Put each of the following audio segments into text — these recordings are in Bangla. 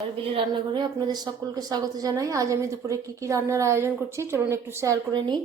বিলি রান্নাঘরে আপনাদের সকলকে স্বাগত জানাই। আজ আমি দুপুরে কি রান্নার আয়োজন করছি চলুন একটু শেয়ার করে নিই।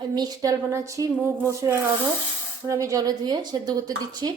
আমি মিক্সড ডাল বানাচ্ছি, মুগ মসুর অরহর। এখন আমি জলে ধুয়ে সেদ্ধ করতে দিচ্ছি।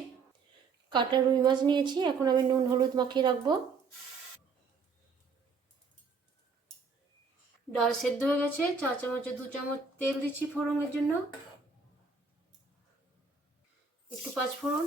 কাটা রুই মাছ নিয়েছি, এখন আমি নুন হলুদ মাখিয়ে রাখবো। ডাল সেদ্ধ হয়ে গেছে, 4 চামচে 2 চামচ তেল দিচ্ছি ফোড়নের জন্য। একটু 5 ফোড়ন,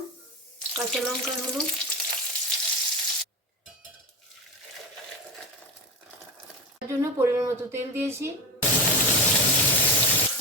কাঁচা লঙ্কা, হলুদ। তার জন্য পরিমাণ মতো তেল দিয়েছি।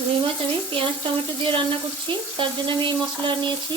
রুই মাছ আমি পেঁয়াজ টমেটো দিয়ে রান্না করছি, তার জন্য আমি এই মশলা নিয়েছি।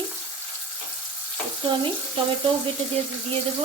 একটু আমি টমেটো বেটে দিয়ে দেবো,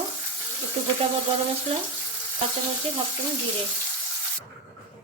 একটু গোটা গরম মশলা, 1 চামচে 1/2 চামচ জিরে।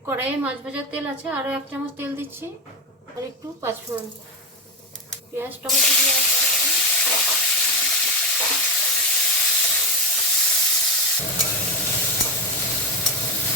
কড়াইয়ে মাছ ভাজার তেল আছে, আরও 1 চামচ তেল দিচ্ছি, আর একটু 5 ফোড়ন। পেঁয়াজ টমেটো দিয়ে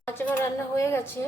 মাছ আমার রান্না হয়ে গেছে।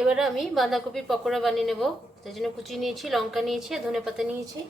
এবারে আমি বাঁধাকপির পকোড়া বানিয়ে নেব। তার জন্য কুচি নিয়েছি, লঙ্কা নিয়েছি, ধনেপাতা নিয়েছি,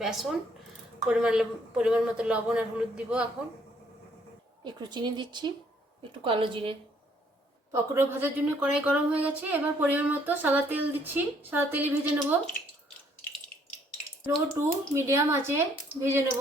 বেসন, পরিমাণ মতো লবণ আর হলুদ দিব। এখন একটু চিনি দিচ্ছি, একটু কালো জিরে। পকোড়া ভাজার জন্য কড়াই গরম হয়ে গেছে, এবার পরিমাণ মতো সাদা তেল দিচ্ছি। সাদা তেলই ভেজে নেব, লো টু মিডিয়াম আঁচে ভেজে নেব।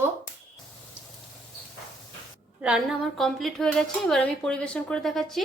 রান্না আমার কমপ্লিট হয়ে গেছে, এবার আমি পরিবেশন করে দেখাচ্ছি।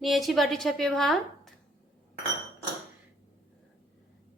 নিয়েছি বাটি ছাপিয়ে ভাত,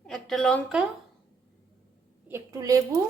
একটা লঙ্কা, একটু লেবু,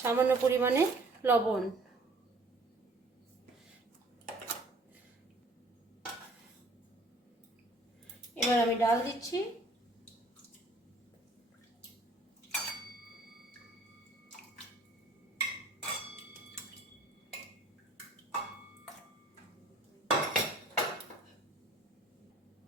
সামান্য পরিমাণে লবণ। এবার আমি ডাল দিচ্ছি।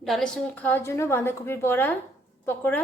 ডালের সঙ্গে খাওয়ার জন্য বাঁধাকপির বড়া, পকোড়া,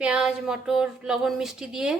পেঁয়াজ মটর লবণ মিষ্টি দিয়ে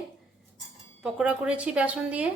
পকোড়া করেছি বেসন দিয়ে,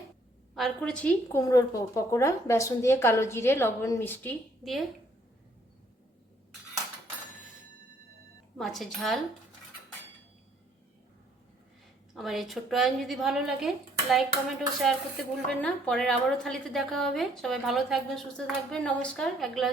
আর করেছি কুমড়োর পকোড়া বেসন দিয়ে, কালো জিরে লবণ মিষ্টি দিয়ে, মাছের ঝাল। আমার এই ছোট্ট আয়োজন যদি ভালো লাগে লাইক কমেন্ট ও শেয়ার করতে ভুলবেন না। পরের আবারও থালিতে দেখা হবে। সবাই ভালো থাকবেন, সুস্থ থাকবেন। নমস্কার। এক গ্লাস